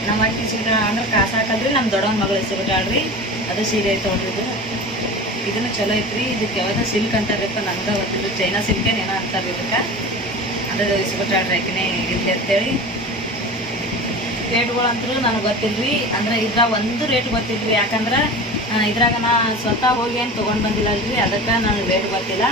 ನಮ್ಮ ಅಕ್ಕಿ ಸೀರೆ ಅಂದ್ರೆ ಕಾಸು ಹಾಕಲ್ರಿ, ನಮ್ಮ ದೊಡ್ಡವನ ಮಗಳು ಇಸ್ಬಿಟ್ಟಾಳ್ರಿ. ಅದು ಸೀರೆ ಐತೆ ನೋಡ್ರಿ. ಇದನ್ನು ಚಲೋ ಐತ್ರಿ. ಇದಕ್ಕೆ ಯಾವ್ದು ಸಿಲ್ಕ್ ಅಂತಾರಪ್ಪ, ನನಗೆ ಗೊತ್ತಿಲ್ಲ. ಚೈನಾ ಸಿಲ್ಕೇನು ಏನೋ ಅಂತಾರೆ ಇದಕ್ಕೆ. ಅದು ಇಸ್ಬಿಟ್ಟಾಳ್ರಿ ಆಕಿನೇ ಇರಲಿ ಅಂತೇಳಿ. ರೇಟ್ಗಳಂತೂ ನನಗೆ ಗೊತ್ತಿಲ್ರಿ. ಅಂದ್ರೆ ಇದ್ರಾಗ ಒಂದು ರೇಟ್ ಗೊತ್ತಿಲ್ರಿ. ಯಾಕಂದ್ರೆ ಇದ್ರಾಗ ನಾ ಸ್ವತಃ ಹೋಗಿ ಏನು ತೊಗೊಂಡು ಬಂದಿಲ್ಲ ಅಲ್ರಿ. ಅದಕ್ಕೆ ನನಗೆ ರೇಟ್ ಗೊತ್ತಿಲ್ಲ.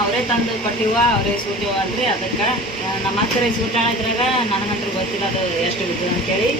ಅವರೇ ತಂದು ಕೊಟ್ಟಿವ, ಅವರೇ ಇಸ್ಬಿಟ್ಟಿವ ಅಲ್ರಿ. ಅದಕ್ಕೆ ನಮ್ಮ ಅಕ್ಕರ ಇಸ್ಬಿಟ್ಟಾಳ. ಇದ್ರಾಗ ನನಗಂತೂ ಗೊತ್ತಿಲ್ಲ ಅದು ಎಷ್ಟು ಬಿದ್ದು ಅಂತೇಳಿ.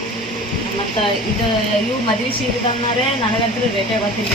ಮತ್ತು ಇದು ಇವು ಮದುವೆ ಸೀರೆದನ್ನಾರೇ ನನಗಂತೂ ರೇಟೇ ಗೊತ್ತಿಲ್ಲ.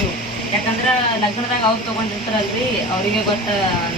ಯಾಕಂದ್ರೆ ಲಗ್ನದಾಗ ಅವ್ರು ತೊಗೊಂಡಿರ್ತಾರಲ್ರಿ, ಅವರಿಗೆ ಗೊತ್ತ.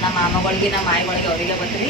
ನಮ್ಮ ಮಾಮಗಳಿಗೆ ನಮ್ಮ ಆಯಿಗಳಿಗೆ ಅವರಿಗೆ ಗೊತ್ತ್ರಿ.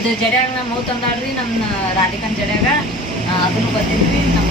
ಇದು ಜಡ್ಯಾಗ ನಮ್ಮ ಮೌ ತಂದಾಡ್ರಿ, ನಮ್ಮ ರಾಧಿಕನ್ ಜಡ್ಯಾಗ. ಅದನ್ನು ಗೊತ್ತಿಲ್ರಿ. ನಮ್ಮ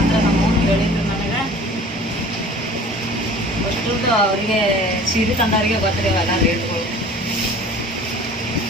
ಅಂದ್ರೆ ನಮ್ಮ ಮೌನ್ ಹೇಳಿದ್ರು ನನಗೆ. ಅಷ್ಟುದ್ದು ಅವರಿಗೆ ಸೀರೆ ತಂದವ್ರಿಗೆ ಗೊತ್ತಿರಿ ಅವೆಲ್ಲ ರೇಟ್ಗಳು.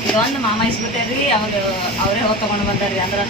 ಇದೊಂದು ಮಾಮ ಇಸ್ಬಿಟ್ಟಾರ್ರಿ, ಅವರೇ ಹೋಗಿ ತೊಗೊಂಡು ಬಂದಾರ್ರಿ. ಅಂದ್ರೆ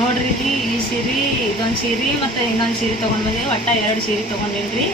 ನೋಡ್ರಿ, ಈ ಸೀರೆ ಇದೊಂದು ಸೀರೆ ಮತ್ತು ಇನ್ನೊಂದು ಸೀರೆ ತೊಗೊಂಡು ಬಂದೀನಿ. ಒಟ್ಟು 2 ಸೀರೆ ತೊಗೊಂಡೇನಿ ರೀ.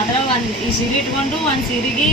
ಅದ್ರ ಈ ಸೀರೆ ಇಟ್ಕೊಂಡು ಒಂದು ಸೀರೆಗೆ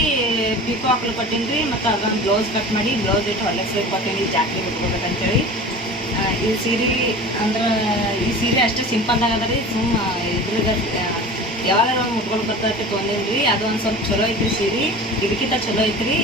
ಪಿಕೋ ಹಾಕ್ಲು ಕೊಟ್ಟೀನಿ ಮತ್ತು ಅದೊಂದು ಬ್ಲೌಸ್ ಕಟ್ ಮಾಡಿ ಬ್ಲೌಸ್ ಇಟ್ಟು ಹೊಲಕ್ಕೆ ಕೊಟ್ಟೀನಿ ಜಾತ್ರೆ ಉಟ್ಕೋಬೇಕಂತೇಳಿ. ಈ ಸೀರೆ ಅಂದ್ರೆ ಈ ಸೀರೆ ಅಷ್ಟೇ ಸಿಂಪಲ್ದಾಗ ಅದ ರೀ. ಸುಮ್ಮ ಇದ್ರಾಗ ಯಾವಾಗ ಉಟ್ಕೊಂಡು ಬರ್ತೈತಿ ತೊಗೊಂಡೇನಿ ರೀ. ಅದು ಒಂದು ಸ್ವಲ್ಪ ಚಲೋ ಐತ್ರಿ ಸೀರೆ, ಇದಕ್ಕಿಂತ ಚಲೋ ಐತ್ರಿ.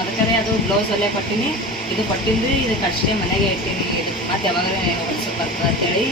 ಅದಕ್ಕೆ ಅದು ಬ್ಲೌಸ್ ಅಲ್ಲೇ ಕೊಟ್ಟೀನಿ. ಇದು ಕೊಟ್ಟೀನಿ ರೀ, ಇದಕ್ಕೆ ಅಷ್ಟೇ ಮನೆಗೆ ಇಟ್ಟೀನಿ. ಮತ್ತು ಯಾವಾಗ ಹೊಲ್ಸಕ್ಕೆ ಬರ್ತದೆ ಅಂತೇಳಿ.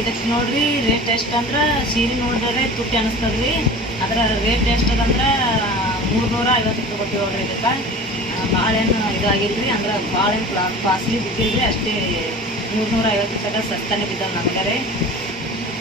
ಇದಕ್ಕೆ ನೋಡ್ರಿ ರೇಟ್ ಎಷ್ಟು ಅಂದ್ರೆ ಸೀರೆ ನೋಡಿದ್ರೆ ತುಟ್ಟಿ ಅನಿಸ್ತದೆ ರೀ. ಅದರ ರೇಟ್ ಎಷ್ಟು ಅದಂದ್ರೆ 350 ರೂಪಾಯಿ ಕೊಟ್ಟಿವಿ ನೋಡ್ರಿ. ಇದಕ್ಕೆ ಭಾಳೇನು ಇದಾಗಿಲ್ಲ ರೀ, ಅಂದ್ರೆ ಭಾಳೇನು ಕಾಸ್ಟ್ಲಿ ಬಿದ್ದಿಲ್ಲ ರೀ. ಅಷ್ಟೇ 350 ರೂಪಾಯಿದಾಗ ಸಸ್ತಾನೆ ಬಿದ್ದಾವೆ ನಮಗಾರೆ.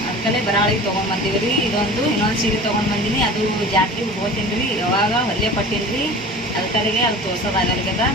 ಅದಕ್ಕಲ್ಲೇ ಬರಾಳಿಗೆ ತೊಗೊಂಡ್ಬಂದೀವಿ ರೀ. ಇನ್ನೊಂದು ಸೀರೆ ತೊಗೊಂಡು ಬಂದೀನಿ. ಅದು ಜಾತ್ರೆ ಉಟ್ಕೋತೀನಿ ರೀ. ಯಾವಾಗ ಹೊಲಿಗೆ ಪಟ್ಟೀನಿ ರೀ, ಅದಕ್ಕಲ್ಲಿಗೆ ಅದು ತೋರ್ಸೋದಾಗಲ್ಗದ.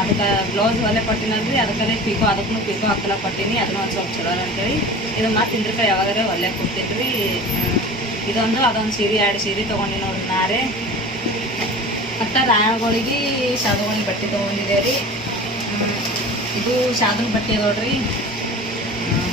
ಅದಕ್ಕೆ ಬ್ಲೌಸ್ ಹೊಲೆ ಕೊಟ್ಟಿನಲ್ರಿ, ಅದಕ್ಕಲ್ಲೇ ಅದಕ್ಕೂ ಪಿಕೋ ಹಾಕಲ ಕೊಟ್ಟೀನಿ. ಅದನ್ನು ಒಂದು ಸ್ವಲ್ಪ ಚಲೋ ಅಂತೇಳಿ ಇದು ಮತ್ತೆ ಇಂದ್ರಕ ಯಾವಾಗಾರೆ ಹೊಲೆ ಕೊಡ್ತೀನಿ ರೀ. ಅದೊಂದು ಸೀರೆ 2 ಸೀರೆ ತೊಗೊಂಡಿ ನೋಡ್ರಿ ನಾರೇ. ಮತ್ತು ರಾಯಗಳಿಗೆ ಶಾದುಗಳಿಗೆ ಬಟ್ಟೆ ತೊಗೊಂಡಿದ್ದೆ ರೀ. ಇದು ಶಾದನ ಬಟ್ಟೆ ನೋಡ್ರಿ,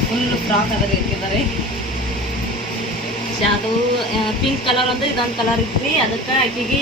ಫುಲ್ ಫ್ರಾಕ್ ಅದ ರೀ. ಇಟ್ಟಿದ್ದಾರೆ ಶಾದು ಪಿಂಕ್ ಕಲರ್ ಅಂದ್ರೆ ಇದೊಂದು ಕಲರ್ ಇತ್ತು. ಅದಕ್ಕೆ ಆಕೆಗೆ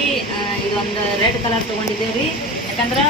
ಇದೊಂದು ರೆಡ್ ಕಲರ್ ತೊಗೊಂಡಿದ್ದೇವೆ ರೀ. ಯಾಕಂದ್ರೆ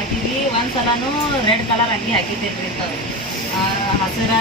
ಆಕೆಗೆ ಒಂದು ಸಲನೂ ರೆಡ್ ಕಲರ್ ಅಂಗಿ ಹಾಕಿದ್ದೇವೆ ರೀ. ಇಂಥವು ಹಸಿರ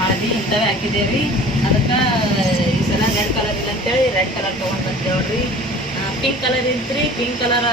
ಹಳದಿ ಇಂಥವೇ ಹಾಕಿದ್ದೇವೆ ರೀ. ಅದಕ್ಕೆ ಈ ಸಲ ರೆಡ್ ಕಲರ್ ಇಲ್ಲ ಅಂತೇಳಿ ರೆಡ್ ಕಲರ್ ತೊಗೊಂಡು ಬಂದೇವೆ ರೀ. ಪಿಂಕ್ ಕಲರ್ ಇತ್ತು ರೀ. ಪಿಂಕ್ ಕಲರ್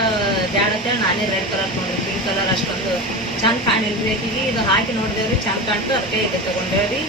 ಬ್ಯಾಡ ಅಂತೇಳಿ ನಾನೇ ರೆಡ್ ಕಲರ್ ತೊಗೊಂಡ್ರಿ. ಪಿಂಕ್ ಕಲರ್ ಅಷ್ಟೊಂದು ಚಂದ ಕಾಣಿಲ್ರಿ ಆಕೆಗೆ. ಇದು ಹಾಕಿ ನೋಡಿದೇವೆ ರೀ, ಚಂದ ಕಾಣ್ತು. ಅದಕ್ಕೆ ಇದು ತೊಗೊಂಡೇವೆ ರೀ.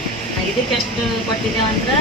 ಇದಕ್ಕೆ ಎಷ್ಟು ಕೊಟ್ಟಿದ್ದೇವೆ ಅಂದ್ರೆ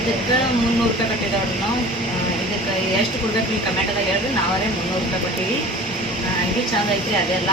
ಇದಕ್ಕೆ 300 ರೂಪಾಯಿ ಕಟ್ಟಿದ್ದೇವೆ ರೀ ನಾವು. ಇದಕ್ಕೆ ಎಷ್ಟು ಕೊಡ್ಬೇಕು ನೀವು ಕಮೆಂಟದಾಗ ಹೇಳ್ರಿ. ನಾವೇ 300 ರೂಪಾಯಿ ಕೊಟ್ಟಿವಿ. ಅಂಗಿ ಚಂದ ಐತಿ. ಅದೆಲ್ಲ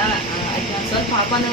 ಆಕೆ ಒಂದು ಸ್ವಲ್ಪ ಹಾಕೊಂಡು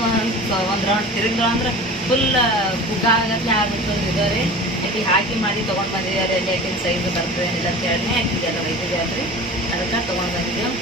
ಒಂದು ರೌಂಡ್ ತಿರುಗಿದ ಅಂದ್ರೆ ಫುಲ್ ಬುಗ್ಗ ಆಗತ್ತೆ ಆಗುತ್ತೆ ಇದೆ ರೀ. ಆಕೆ ಹಾಕಿ ಮಾಡಿ ತೊಗೊಂಡು ಬಂದಿದ್ದಾರೆ. ಅಲ್ಲಿ ಆಕಿನ ಸೈಜ್ ಬರ್ತದೆ ಏನಿಲ್ಲ ಅಂತ ಹೇಳಿ ಆಕಿದೆಲ್ಲ ಒಯ್ದಿದೆ ಅಲ್ರಿ. ಅದಕ್ಕೆ ತೊಗೊಂಡು ಬಂದಿದ್ದೇವೆ.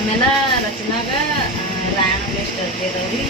ಆಮೇಲೆ ರಚನಾಗ ರಾಯಣಗ ಎಷ್ಟು ಇದಾವೆ ರೀ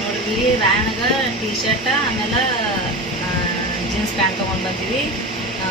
ನೋಡ್ರಿ. ರಾಯಣಗ ಟೀ ಶರ್ಟ್ ಆಮೇಲೆ ಜೀನ್ಸ್ ಪ್ಯಾಂಟ್ ತೊಗೊಂಡು ಬಂದೀವಿ.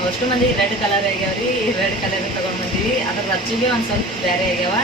ಅಷ್ಟು ಮಂದಿ ರೆಡ್ ಕಲರ್ ಆಗ್ಯಾವ್ರಿ. ರೆಡ್ ಕಲರ್ ತೊಗೊಂಡು ಬಂದೀವಿ. ಅದ್ರ ರಚ್ಚಿಗೆ ಒಂದು ಸ್ವಲ್ಪ ಬೇರೆ ಆಗ್ಯಾವ.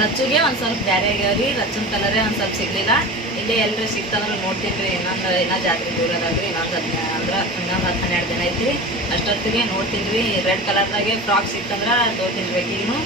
ರಚ್ಚುಗೆ ಒಂದು ಸ್ವಲ್ಪ ಬೇರೆ ಆಗ್ಯಾವ್ರಿ. ರಚ್ಚನ ಕಲರೇ ಒಂದು ಸ್ವಲ್ಪ ಸಿಗಲಿಲ್ಲ. ಇಲ್ಲೇ ಎಲ್ಲರೂ ಸಿಗ್ತಂದ್ರೆ ನೋಡ್ತೀನಿ ರೀ. ಇನ್ನೂ ಜಾತ್ರೆ ದೂರ ಅದಾವ್ರಿ. ಇನ್ನೊಂದು 10-12 ದಿನ ಐತಿ. ಅಷ್ಟೊತ್ತಿಗೆ ನೋಡ್ತೀನಿ ರೀ. ರೆಡ್ ಕಲರ್ದಾಗೆ ಫ್ರಾಕ್ ಸಿಕ್ತಂದ್ರೆ ತೊಗೊತೀನಿ ರೀ. ಆಕೆಗೂ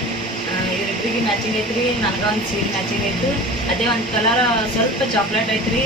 ಇವ್ರಿಬ್ರಿಗೆ ಮ್ಯಾಚಿಂಗ್ ಐತ್ರಿ. ನನಗೆ ಒಂದು ಸೀರೆ ಮ್ಯಾಚಿಂಗ್ ಐತು. ಅದೇ ಒಂದು ಕಲರ್ ಸ್ವಲ್ಪ ಚಾಕ್ಲೇಟ್ ಐತ್ರಿ.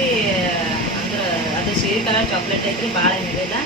ಅಂದ್ರೆ ಅದು ಸೀರೆ ಕಲರ್ ಚಾಕ್ಲೇಟ್ ಐತ್ರಿ. ಭಾಳ ಏನಿಲ್ಲ.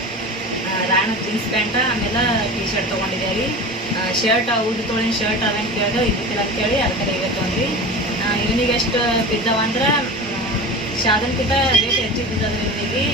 ರಾಣ ಜೀನ್ಸ್ ಪ್ಯಾಂಟ ಆಮೇಲೆ ಟೀ ಶರ್ಟ್ ತೊಗೊಂಡಿದ್ದೇವೆ ರೀ. ಶರ್ಟ್ ಉದ್ದು ತೊಗೊಂಡಿನ ಶರ್ಟ್ ಅವೇನು ಕೇಳಿದೆ ಇದ್ದಿಲ್ಲ ಅಂತೇಳಿ ಅದಕ್ಕೆ ಇವತ್ತು ತೊಗೊಂಡ್ರಿ. ಇವನಿಗೆ ಎಷ್ಟು ಬಿದ್ದಾವ ಅಂದ್ರೆ ಶಾದನ್ಕಿಂತ ರೇಟ್ ಹೆಚ್ಚಿಗೆ ಬಿದ್ದದ. ಇವನಿಗೆ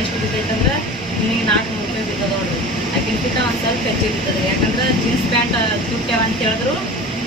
ಎಷ್ಟು ಬಿದ್ದೈತಂದ್ರೆ ಇವನಿಗೆ 400 ರೂಪಾಯಿ ಬಿದ್ದದ ನೋಡ್ರಿ. ಆಕಿನ್ಕಿಂತ ಒಂದು ಸ್ವಲ್ಪ ಹೆಚ್ಚಿಗೆ ಬಿದ್ದದ. ಯಾಕಂದ್ರೆ ಜೀನ್ಸ್ ಪ್ಯಾಂಟ್ ತುಟ್ಟ್ಯಾವ ಅಂತ ಹೇಳಿದ್ರು.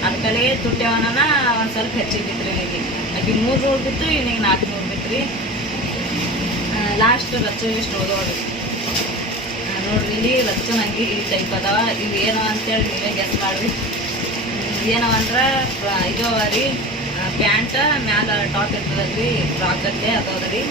ಅದಕ್ಕಲ್ಲೇ ತುಟ್ಟ್ಯಾವನ ಒಂದು ಸ್ವಲ್ಪ ಹೆಚ್ಚಿಗೆ ಬಿದ್ರಿ ಇವನಿಗೆ. ಆಕೆ 300 ಬಿತ್ತು, ಇವನಿಗೆ 400 ಬಿತ್ತು. ಲಾಸ್ಟ್ ರಚ್ಚು ಎಷ್ಟು ನೋಡ್ರಿ. ನೋಡ್ರಿ ಇಲ್ಲಿ ರಚ್ಚನ ಅಂಗಿ ಈ ಟೈಪ್ ಅದಾವ. ಇವು ಏನೋ ಅಂತೇಳಿ ನೀವೇ ಗೆಸ್ ಮಾಡ್ರಿ. ಏನವ ಅಂದ್ರೆ ಇದು ರೀ ಪ್ಯಾಂಟ್ ಮ್ಯಾಲ ಟಾಪ್ ಇರ್ತದಲ್ರಿ, ಫ್ರಾಕ್ ಗಟ್ಟಲೆ ಅದಾವ ರೀ.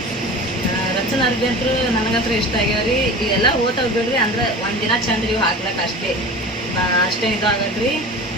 ರಚನ ಅರ್ಬಿ ಅಂತೂ ನನಗಂತೂ ಇಷ್ಟ ಆಗ್ಯಾವ್ರಿ. ಇವೆಲ್ಲ ಓದ್ತಾವ್ ಬಿಡ್ರಿ. ಅಂದ್ರೆ ಒಂದಿನ ಚಂದ್ರಿ ಇವು ಹಾಕ್ಲಕ್ಕ ಅಷ್ಟೇ ಇದು ಆಗಲ್ರಿ.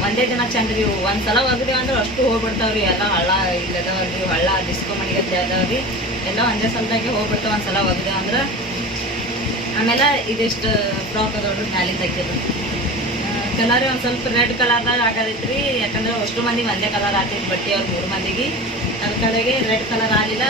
ಒಂದೇ ದಿನ ಚಂದ್ರಿ ಇವು ಒಂದ್ಸಲ ಒಗ್ದೇವ ಅಂದ್ರೆ ಅಷ್ಟು ಹೋಗ್ಬಿಡ್ತಾವ್ರಿ. ಎಲ್ಲ ಹಳ್ಳ ಇಲ್ಲದವಲ್ರಿ. ಹಳ್ಳ ಡಿಸ್ಕೋ ಮಣಿಗತ್ತೆ ಅದಾವ್ರಿ. ಎಲ್ಲ ಒಂದೇ ಸಲದಾಗೆ ಹೋಗ್ಬಿಡ್ತಾವ ಒಂದ್ಸಲ ಒಗ್ದೇವ ಅಂದ್ರೆ. ಆಮೇಲೆ ಇದಿಷ್ಟು ಫ್ರಾಕ್ ಅದಾವ್ರಿ ಮ್ಯಾಲಿಂದ ಹಾಕಿದ್ದು. ಕಲರ್ ಒಂದು ಸ್ವಲ್ಪ ರೆಡ್ ಕಲರ್ದಾಗ ಹಾಕೋದೈತ್ರಿ. ಯಾಕಂದ್ರೆ ಅಷ್ಟು ಮಂದಿ ಒಂದೇ ಕಲರ್ ಹಾಕಿದ್ದು ಬಟ್ಟೆ ಅವ್ರು 3 ಮಂದಿಗೆ. ಅದ್ರ ಕಡೆಗೆ ರೆಡ್ ಕಲರ್ ಆಗಲಿಲ್ಲ.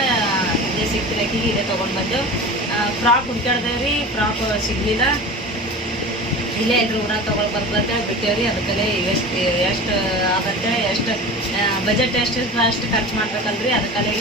ಇದೇ ಸಿಕ್ತಿರ ಆಕಿಗೆ ಇದೇ ತೊಗೊಂಡು ಬಂದೆವು. ಫ್ರಾಕ್ ಹುಡ್ಕಾಡ್ದೇವ್ರಿ. ಫ್ರಾಕ್ ಸಿಗಲಿಲ್ಲ. ಇಲ್ಲೇ ಎಲ್ಲರೂ ಊರಾಗ ತೊಗೊಳ್ ಬರ್ತಂತೇಳಿ ಬಿಟ್ಟೇವ್ರಿ. ಅದಕ್ಕಲ್ಲೇ ಎಷ್ಟು ಆಗಂತೇಳಿ ಎಷ್ಟು ಬಜೆಟ್ ಎಷ್ಟು ಇರ್ತದೆ ಅಷ್ಟು ಖರ್ಚು ಮಾಡ್ಬೇಕಲ್ರಿ. ಅದಕ್ಕಲ್ಲೇ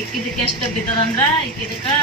ಇಕ್ಕಿದ್ದಕ್ಕೆ ಎಷ್ಟು ಬಿದ್ದದಂದ್ರೆ ಇಕ್ಕಿದ್ದಕ್ಕೆ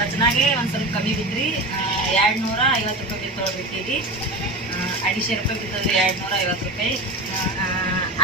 ರಚನಾಗೆ ಒಂದು ಸ್ವಲ್ಪ ಕಮ್ಮಿ ಬಿದ್ರಿ. 250 ರೂಪಾಯಿ ಬಿತ್ತು ನೋಡ್ರಿ. ಇಕ್ಕಿಗೆ 250 ರೂಪಾಯಿ ಬಿದ್ದದ್ರಿ. 250 ರೂಪಾಯಿ.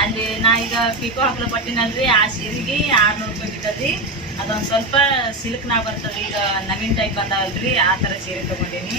ಅಲ್ಲಿ ನಾ ಈಗ ಪಿಕೋ ಹಾಕ್ಲ ಪಟ್ಟಿನಲ್ರಿ. ಆ ಸೀರೆಗೆ 600 ರೂಪಾಯಿ ಬಿದ್ದದ್ರಿ. ಅದೊಂದು ಸ್ವಲ್ಪ ಸಿಲ್ಕ್ನಾಗ ಬರ್ತದೆ. ಈಗ ನವೀನ್ ಟೈಪ್ ಬಂದಾವಲ್ರಿ, ಆ ಥರ ಸೀರೆ ತೊಗೊಂಡೀನಿ.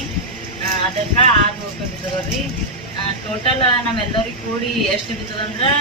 ಅದಕ್ಕೆ 600 ರೂಪಾಯಿ ಬಿದ್ದದ್ರಿ. ಟೋಟಲ್ ನಮ್ಮೆಲ್ಲರಿಗೆ ಕೂಡಿ ಎಷ್ಟು ಬಿದ್ದದಂದ್ರೆ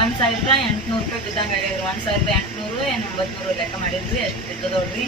1800 ರೂಪಾಯಿ ಬಿದ್ದಂಗೆ ಆಗ್ಯದ್ರಿ. 1800 ಏನು 900 ಲೆಕ್ಕ ಮಾಡಿದ್ರಿ. ಎಷ್ಟು ಬಿದ್ದದವ್ರಿ.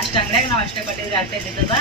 ಅಷ್ಟು ಅಂಗಡಿಯಾಗ ನಾವು ಅಷ್ಟೇ ಕೊಟ್ಟಿದ್ರಿ. ಅಷ್ಟೇ ಬಿದ್ದದ.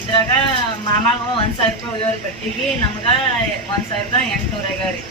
ಇದ್ರಾಗ ಮಾಮಾಗ 1000 ರೂಪಾಯಿ ಒಯ್ಯೋರಿ ಬಟ್ಟಿಗೆ. ನಮ್ಗೆ 1800 ಆಗ್ಯಾವ್ರಿ.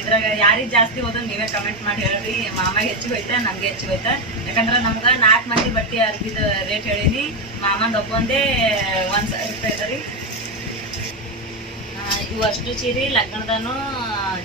ಇದ್ರಾಗ ಯಾರಿಗೆ ಜಾಸ್ತಿ ಹೋದ ನೀವೇ ಕಮೆಂಟ್ ಮಾಡಿ ಹೇಳ್ರಿ. ಮಾಮಗೆ ಹೆಚ್ಚಿಗೆ ಹೋಯ್ತಾ ನಮ್ಗೆ ಹೆಚ್ಚಿಗೆ ಹೋಯ್ತಾ? ಯಾಕಂದ್ರೆ ನಮ್ಗೆ 4 ಮಂದಿ ಬಟ್ಟೆ ಅರ್ಬಿದ ರೇಟ್ ಹೇಳೀನಿ. ಮಾಮಂದು ಒಬ್ಬಂದೇ 1000 ರೂಪಾಯಿ ಅದ ರೀ. ಇವು ಅಷ್ಟು ಸೀರೆ ಲಗ್ನದನು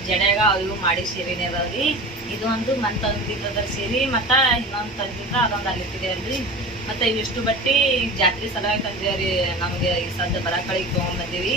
ಜಡ್ಯಾಗ ಅವು ಮಾಡಿ ಸೀರೆನೇ ಅದಾವ್ರಿ. ಇದು ಒಂದು ಮನ್ ತಂದಿದ್ದದ್ರ ಸೀರೆ, ಮತ್ತು ಇನ್ನೊಂದು ತಂದಿದ್ರ ಅದೊಂದು ಅಲ್ಲಿಟ್ಟಿದೆ ಅಲ್ರಿ. ಮತ್ತು ಇವಿಷ್ಟು ಬಟ್ಟೆ ಜಾತ್ರೆ ಸಲುವಾಗಿ ತಂದಿವ್ರಿ. ನಮಗೆ ಈ ಸದ್ದ ಬರಕಳಿಗೆ ತೊಗೊಂಡ್ಬಂದೀವಿ.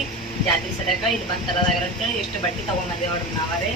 ಜಾತ್ರೆ ಸಲಕ ಇಲ್ಲಿ ಬಂದು ತರೋದಾಗಿರಂತೇಳಿ ಇಷ್ಟು ಬಟ್ಟೆ ತೊಗೊಂಬಂದೇವಿ ನೋಡ್ರಿ ನಾವರೇ.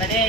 ಬರೀ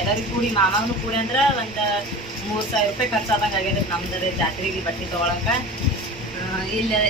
ಎಲ್ಲರಿಗೂ ಕೂಡಿ ಮಾಮಗೂ ಕೂಡಿ ಅಂದ್ರೆ ಒಂದು 3000 ರೂಪಾಯಿ ಖರ್ಚಾದಂಗೆ ಆಗ್ಯದ್ರಿ ನಮ್ದು ಜಾತ್ರೆಗೆ ಬಟ್ಟೆ ತೊಗೊಳಕ್ಕೆ.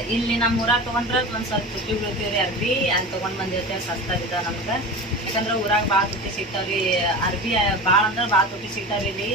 ಇಲ್ಲಿ ನಮ್ಮ ಊರಾಗ ತೊಗೊಂಡ್ರೆ ಒಂದು ಸ್ವಲ್ಪ ತುಟ್ಟಿ ಬೀಳ್ತೀವಿ ರೀ ಅರ್ಬಿ. ಅಲ್ಲಿ ತೊಗೊಂಡು ಬಂದಿರ್ತೇವೆ, ಸಸ್ತಾಗಿದ್ದಾವೆ ನಮ್ಗೆ. ಯಾಕಂದ್ರೆ ಊರಾಗ ಭಾಳ ತುಟ್ಟಿ ಸಿಗ್ತಾವ್ರಿ ಅರ್ಬಿ. ಭಾಳ ಅಂದ್ರೆ ಭಾಳ ತುಟ್ಟಿ ಸಿಗ್ತಾವ್ರಿ ಇಲ್ಲಿ.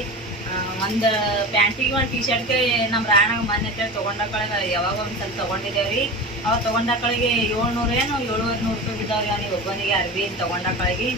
ಒಂದು ಪ್ಯಾಂಟಿಗೆ ಒಂದು ಟಿ ಶರ್ಟ್ಗೆ ನಮ್ಮ ರಾಯಣ್ಣಗೆ ಮೊನ್ನೆ ಅಂತೇಳಿ ತೊಗೊಂಡಾಕಳಿಗೆ ಯಾವಾಗ ಒಂದು ಸ್ವಲ್ಪ ತೊಗೊಂಡಿದ್ದೇವೆ ರೀ. ಅವಾಗ ತೊಗೊಂಡಾಕಳಿಗೆ 700 ರೂಪಾಯಿ ಬಿದ್ದಾವ್ರಿ ಅವ್ನಿಗೆ ಒಬ್ಬನಿಗೆ ಅರ್ಬಿ ತೊಗೊಂಡಾಕಳಿಗೆ.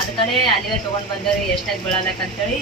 ಅದ ಕಡೆ ಅಲ್ಲಿವೇ ತೊಗೊಂಡು ಬಂದೇವ್ರಿ ಎಷ್ಟಾಗಿ ಬೀಳಲ್ಲಕ್ಕಂತೇಳಿ.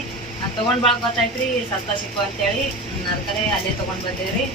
ತೊಗೊಂಡು ಭಾಳ ಗೊತ್ತಾಯ್ತು ರೀ ಸಸ್ತಾ ಸಿಕ್ಕು ಅಂತೇಳಿ. ಅದ ಕಡೆ ಅಲ್ಲೇ ತೊಗೊಂಡು ಬಂದೇವ್ರಿ.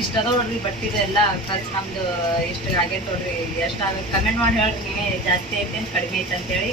ಇಷ್ಟ ಅದಾವ ನೋಡ್ರಿ ಬಟ್ಟಿದು ಎಲ್ಲ ಖರ್ಚು ನಮ್ದು ಇಷ್ಟು ಆಗೈತೆ ನೋಡ್ರಿ. ಎಷ್ಟು ಆಗೈತೆ ಕಮೆಂಟ್ ಮಾಡಿ ಹೇಳ್ರಿ ನೀವೇ, ಜಾಸ್ತಿ ಐತೆ ಅಂತ ಕಡಿಮೆ ಐತೆ ಅಂತೇಳಿ.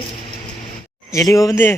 ಎಲ್ಲಿಗೆ ಹೋಗ್ಬಂದೆ?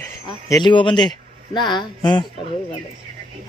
ಎಲ್ಲಿಗೆ ಹೋಗ್ಬಂದೆ? ನಾ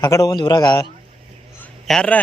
ಆ ಕಡೆ ಹೋಗ್ಬಂದು ಊರಾಗ ಯಾರ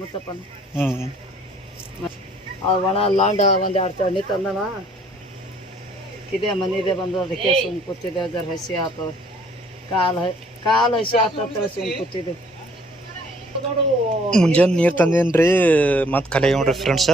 ಮುತ್ತಪ್ಪನ ಹ್ಞೂ ಒಣ ಲಾಂಡ ಒಂದು 2 ಚಡ್ನಿ ತಂದನ. ಇದೇ ಮನೆಯದೇ ಬಂದು ಅದಕ್ಕೆ ಸುಮ್ ಕೂತಿದ್ದೇವೆ. ಜರ ಹಸಿ ಆತದ, ಕಾಲು ಹಸಿ ಆತದ ಸುಮ್ ಕೂತಿದ್ದೇವೆ. ಮುಂಜಾನೆ ನೀರು ತಂದೇನ್ರಿ, ಮತ್ತು ಖಾಲಿ ನೋಡ್ರಿ ಫ್ರೆಂಡ್ಸ.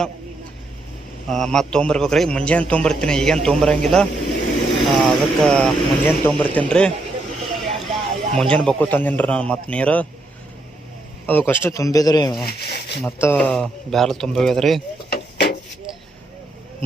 ಮತ್ತು ತೊಗೊಂಬರ್ಬೇಕ್ರಿ. ಮುಂಜಾನೆ ತೊಗೊಂಬರ್ತೀನಿ, ಈಗೇನು ತೊಗೊಂಬರಂಗಿಲ್ಲ. ಅದಕ್ಕೆ ಮುಂಜಾನೆ ತೊಗೊಂಬರ್ತೀನಿ ರೀ. ಮುಂಜಾನೆ ಬಕ್ಕು ತಂದೀನಿ ರೀ ನಾನು. ಮತ್ತು ನೀರು ಅದಕ್ಕಷ್ಟು ತುಂಬಿದ್ರಿ, ಮತ್ತು ಬ್ಯಾರ ತುಂಬೋಗ್ಯದ್ರಿ.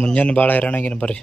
ಮುಂಜಾನೆ ಭಾಳ ಹೈರಾಣಾಗಿನ ಬರ್ರಿ.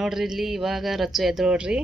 ನೋಡ್ರಿ ಇಲ್ಲಿ ಇವಾಗ ರಚ್ಚು ಎದ್ದು ನೋಡ್ರಿ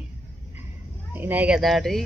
ಇನ್ನಾಗ ಎದ್ದಾಡ್ರಿ.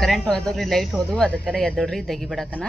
ಕರೆಂಟ್ ಹೋದ್ರಿ, ಲೈಟ್ ಹೋದ್ವು, ಅದಕ್ಕೆಲ್ಲ ಎದ್ದೋಡ್ರಿ ದಗಿ ಬಿಡತನ.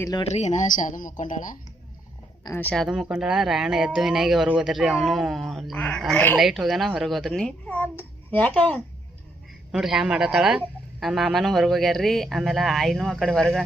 ಇಲ್ಲಿ ನೋಡ್ರಿ ಏನ ಶಾದು ಮುಕ್ಕೊಂಡಾಳ. ರಾಯಣ್ಣ ಎದ್ದು ಇನ್ನಾಗೆ ಹೊರಗೆ ಹೋದ್ರಿ. ಅವನು ಅಂದ್ರೆ ಲೈಟ್ ಹೋಗ್ಯಾನ, ಹೊರಗೆ ಹೋದ್ರಿ. ಯಾಕ ನೋಡ್ರಿ ಹ್ಯಾಂಗ ಮಾಡತ್ತಾಳ. ಮಾಮನೂ ಹೊರಗೆ ಹೋಗ್ಯಾರ್ರಿ. ಆಮೇಲೆ ಆಯಿನೂ ಆ ಕಡೆ ಹೊರಗೆ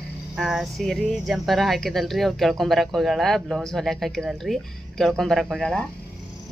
ಸೀರೆ ಜಂಪರ ಹಾಕಿದಲ್ರಿ, ಅವು ಕೇಳ್ಕೊಂಬರಕ್ಕೆ ಹೋಗ್ಯಾಳ. ಬ್ಲೌಸ್ ಹೊಲ್ಯಾಕೆ ಹಾಕಿದಲ್ರಿ, ಕೇಳ್ಕೊಂಬರಕ್ಕೆ ಹೋಗ್ಯಾಳ.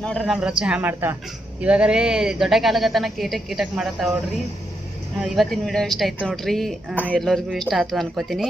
ನೋಡ್ರಿ ನಮ್ಮ ರಚ್ಚು ಹ್ಯಾಂಗ ಮಾಡ್ತಾಳ. ಇವಾಗರೇ ದೊಡ್ಡ ಕಾಲಗತನ ಕೀಟಕ್ಕೆ ಮಾಡತ್ತಾವ ನೋಡ್ರಿ. ಇವತ್ತಿನ ವಿಡಿಯೋ ಇಷ್ಟ ಆಯ್ತು ನೋಡ್ರಿ. ಎಲ್ಲರಿಗೂ ಇಷ್ಟ ಆಗ್ತದೆ ಅನ್ಕೋತೀನಿ.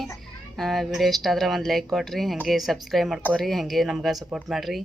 ವಿಡಿಯೋ ಇಷ್ಟ ಆದ್ರೆ ಒಂದು ಲೈಕ್ ಕೊಟ್ರಿ, ಹಾಗೆ ಸಬ್ಸ್ಕ್ರೈಬ್ ಮಾಡ್ಕೋರಿ, ಹಾಗೆ ನಮ್ಗೆ ಸಪೋರ್ಟ್ ಮಾಡಿರಿ.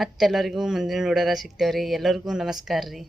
ಮತ್ತೆಲ್ಲರಿಗೂ ಮುಂದಿನ ವಿಡಿಯೋದಾಗ ಸಿಗ್ತೇವೆ ರೀ. ಎಲ್ಲರಿಗೂ ನಮಸ್ಕಾರ ರೀ.